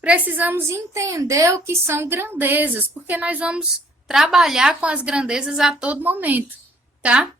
precisamos entender o que são grandezas, porque nós vamos trabalhar com as grandezas a todo momento, tá?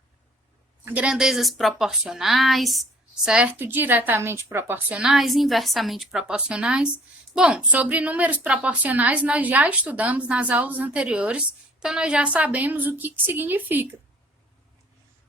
Grandezas proporcionais, certo? Diretamente proporcionais, inversamente proporcionais. Bom, sobre números proporcionais nós já estudamos nas aulas anteriores, então nós já sabemos o que significa.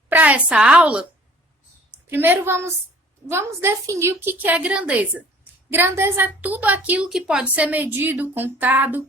Para essa aula, primeiro vamos definir o que é grandeza. Grandeza é tudo aquilo que pode ser medido, contado,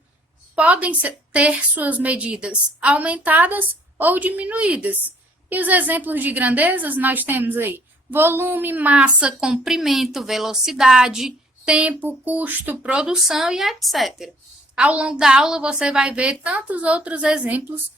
podem ter suas medidas aumentadas ou diminuídas. E os exemplos de grandezas nós temos aí volume, massa, comprimento, velocidade, tempo, custo, produção e etc. Ao longo da aula você vai ver tantos outros exemplos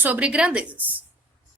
sobre grandezas.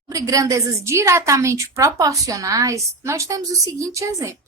Sobre grandezas diretamente proporcionais, nós temos o seguinte exemplo.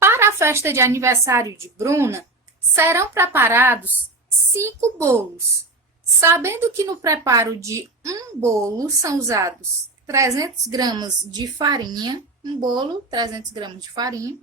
Para a festa de aniversário de Bruna, serão preparados 5 bolos. Sabendo que no preparo de um bolo são usados 300 gramas de farinha, um bolo, 300 gramas de farinha,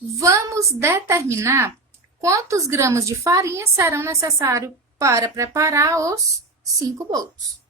vamos determinar quantos gramas de farinha serão necessários para preparar os 5 bolos.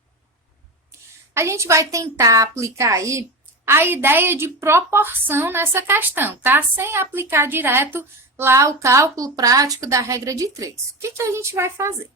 A gente vai tentar aplicar aí a ideia de proporção nessa questão, tá? Sem aplicar direto lá o cálculo prático da regra de 3. O que a gente vai fazer?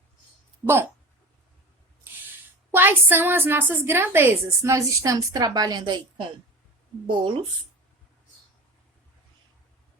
Bom, quais são as nossas grandezas? Nós estamos trabalhando aí com bolos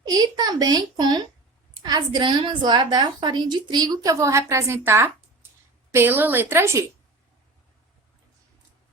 e também com as gramas lá da farinha de trigo, que eu vou representar pela letra G.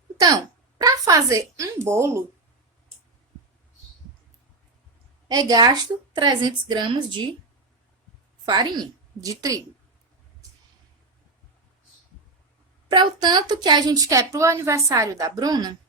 Então, para fazer um bolo, é gasto 300 gramas de farinha de trigo. Para o tanto que a gente quer para o aniversário da Bruna,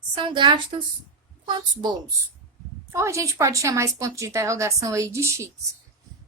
são gastos quantos bolos? Ou a gente pode chamar esse ponto de interrogação aí de X.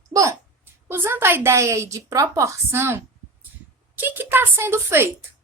Bom, usando a ideia aí de proporção, o que está sendo feito?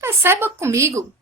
Perceba comigo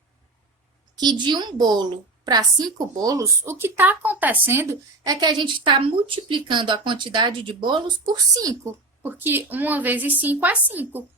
que de um bolo para 5 bolos, o que está acontecendo é que a gente está multiplicando a quantidade de bolos por 5, porque 1 vezes 5 é 5.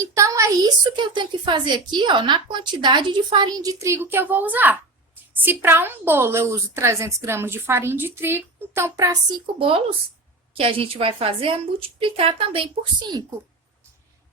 Então, é isso que eu tenho que fazer aqui, ó, na quantidade de farinha de trigo que eu vou usar. Se para um bolo eu uso 300 gramas de farinha de trigo, então para 5 bolos, que a gente vai fazer é multiplicar também por 5.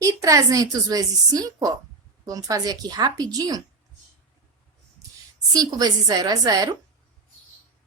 E 300 vezes 5, ó, vamos fazer aqui rapidinho. 5 vezes 0 é 0.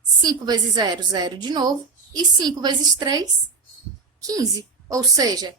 5 vezes 0, 0 de novo. E 5 vezes 3, 15. Ou seja,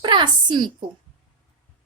para 5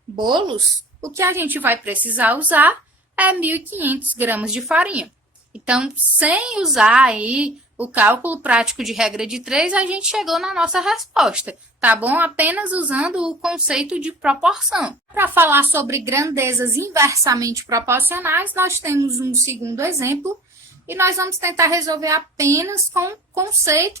bolos, o que a gente vai precisar usar é 1.500 gramas de farinha. Então, sem usar aí o cálculo prático de regra de 3, a gente chegou na nossa resposta, tá bom? Apenas usando o conceito de proporção. Para falar sobre grandezas inversamente proporcionais, nós temos um segundo exemplo e nós vamos tentar resolver apenas com o conceito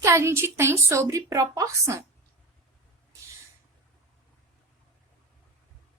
que a gente tem sobre proporção.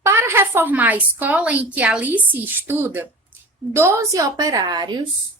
Para reformar a escola em que Alice estuda, 12 operários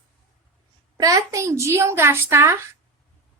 pretendiam gastar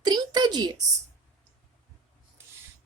30 dias.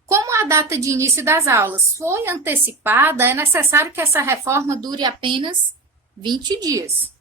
Como a data de início das aulas foi antecipada, é necessário que essa reforma dure apenas 20 dias.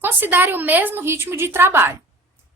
Considere o mesmo ritmo de trabalho.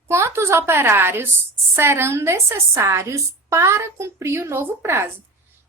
Quantos operários serão necessários para cumprir o novo prazo?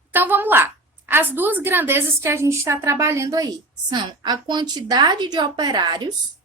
Então, vamos lá. As duas grandezas que a gente está trabalhando aí são a quantidade de operários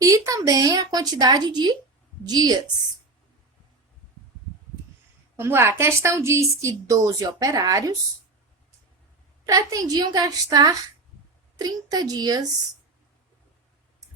e também a quantidade de dias. Vamos lá, a questão diz que 12 operários pretendiam gastar 30 dias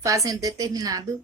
fazendo determinada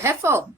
reforma.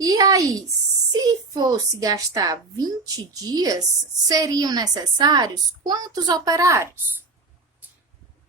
E aí, se fosse gastar 20 dias, seriam necessários quantos operários?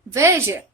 Veja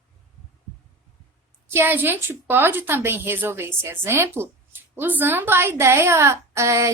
que a gente pode também resolver esse exemplo usando a ideia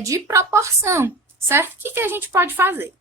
de proporção, certo? O que a gente pode fazer?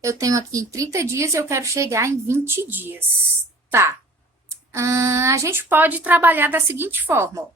Eu tenho aqui em 30 dias e eu quero chegar em 20 dias. Tá. A gente pode trabalhar da seguinte forma, ó.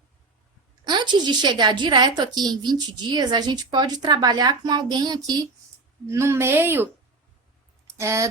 Antes de chegar direto aqui em 20 dias, a gente pode trabalhar com alguém aqui no meio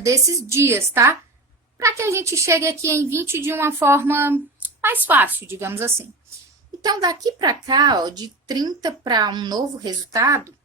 desses dias, tá? Para que a gente chegue aqui em 20 de uma forma mais fácil, digamos assim. Então, daqui para cá, ó, de 30 para um novo resultado,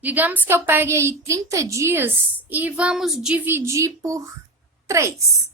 digamos que eu pegue aí 30 dias e vamos dividir por 3.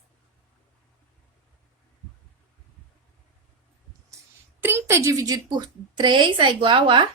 30 dividido por 3 é igual a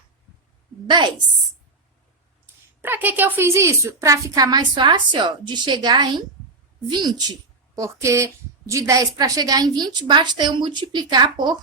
10. Para que eu fiz isso? Para ficar mais fácil, ó, de chegar em 20. Porque de 10 para chegar em 20, basta eu multiplicar por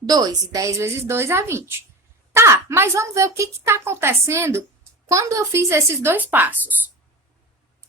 2. E 10 vezes 2 é 20. Tá, mas vamos ver o que está acontecendo quando eu fiz esses dois passos.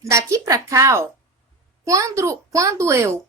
Daqui para cá, ó, quando eu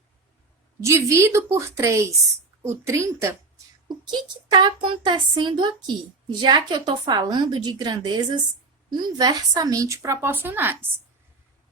divido por 3 o 30, o que está acontecendo aqui? Já que eu estou falando de grandezas inversamente proporcionais.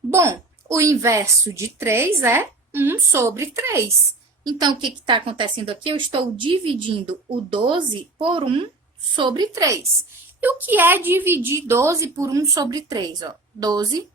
Bom, o inverso de 3 é 1 sobre 3. Então, o que está acontecendo aqui? Eu estou dividindo o 12 por 1 sobre 3. E o que é dividir 12 por 1 sobre 3? Ó, 12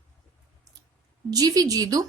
dividido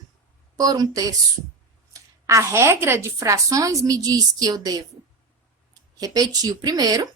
por 1/3. A regra de frações me diz que eu devo repetir o primeiro,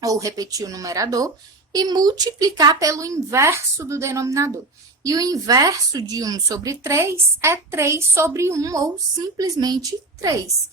ou repetir o numerador, e multiplicar pelo inverso do denominador. E o inverso de 1 sobre 3 é 3 sobre 1, ou simplesmente 3.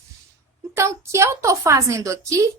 Então, o que eu estou fazendo aqui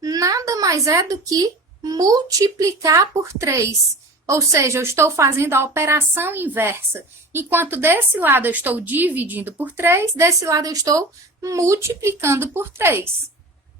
nada mais é do que multiplicar por 3. Ou seja, eu estou fazendo a operação inversa. Enquanto desse lado eu estou dividindo por 3, desse lado eu estou multiplicando por 3.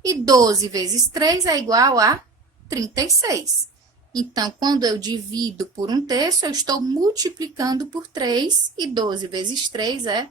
E 12 vezes 3 é igual a 36. Então, quando eu divido por 1/3, eu estou multiplicando por 3, e 12 vezes 3 é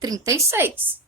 36.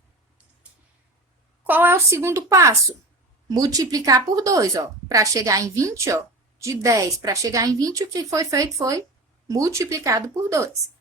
Qual é o segundo passo? Multiplicar por 2, ó. Para chegar em 20, ó, de 10 para chegar em 20, o que foi feito foi multiplicado por 2.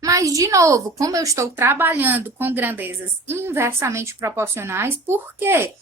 Mas, de novo, como eu estou trabalhando com grandezas inversamente proporcionais, por quê?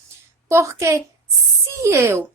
Porque se eu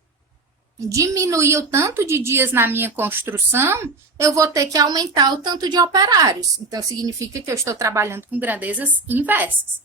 diminuir o tanto de dias na minha construção, eu vou ter que aumentar o tanto de operários. Então, significa que eu estou trabalhando com grandezas inversas,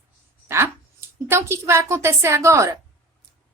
tá? Então, o que vai acontecer agora?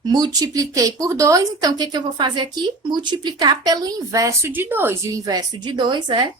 Multipliquei por 2, então, o que eu vou fazer aqui? Multiplicar pelo inverso de 2. E o inverso de 2 é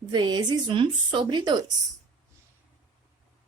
vezes 1 sobre 2.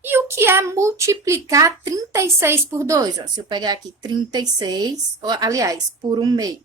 E o que é multiplicar 36 por 2? Ó, se eu pegar aqui 36, aliás, por 1/2,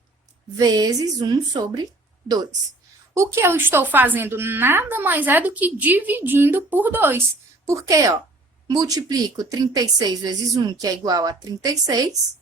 vezes 1 sobre 2. O que eu estou fazendo nada mais é do que dividindo por 2. Por quê? Ó, multiplico 36 vezes 1, que é igual a 36.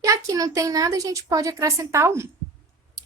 E aqui não tem nada, a gente pode acrescentar 1.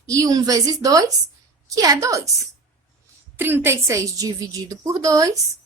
E 1 vezes 2, que é 2. 36 dividido por 2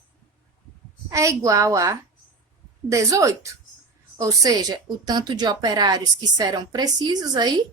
é igual a 18. Ou seja, o tanto de operários que serão precisos aí,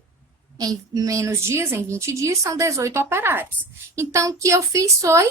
em menos dias, em 20 dias, são 18 operários. Então, o que eu fiz foi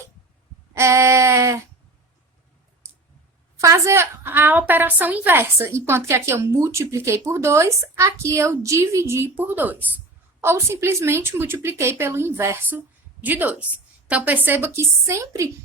fazer a operação inversa. Enquanto que aqui eu multipliquei por 2, aqui eu dividi por 2. Ou simplesmente multipliquei pelo inverso de 2. Então, perceba que sempre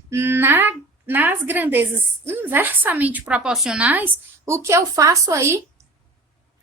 nas grandezas inversamente proporcionais, o que eu faço aí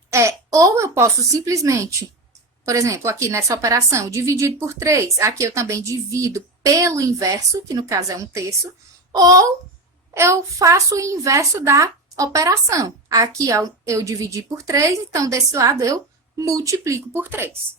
é, ou eu posso simplesmente, por exemplo, aqui nessa operação, dividido por 3, aqui eu também divido pelo inverso, que no caso é 1/3, ou eu faço o inverso da operação. Aqui eu dividi por 3, então desse lado eu multiplico por 3.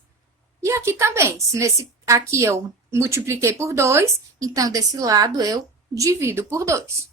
E aqui também, se aqui eu multipliquei por 2, então desse lado eu divido por 2.